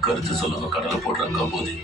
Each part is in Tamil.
கருத்து சொல்லுங்க கடலை போடுற கபோதி.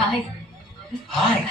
ஹாய். ஹாய்.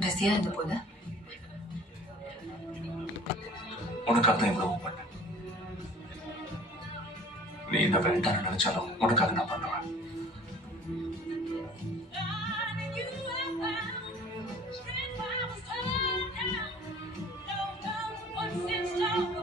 பிஸியா இருந்த போல. உனக்காக தான் இவ்வளவு பண்ணேன். நீ என்ன வேண்டாம்னு நினைச்சாலும் உனக்காக நான் பண்ணுவேன்.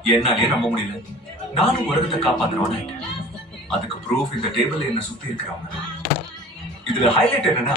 என்னாலே நம்ப முடியல. நானும் உலகத்தை காப்பாத்துறவன் ஆயிட்டேன். அதுக்கு ப்ரூஃப் இந்த டேபிள்ல என்ன சுத்தி இருக்கிறவங்க. இதுல ஹைலைட் என்னன்னா,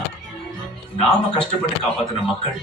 நாம கஷ்டப்பட்டு காப்பாத்தின மக்கள்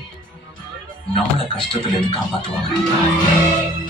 நம்மள கஷ்டத்துல இருந்து காப்பாத்துவாங்க.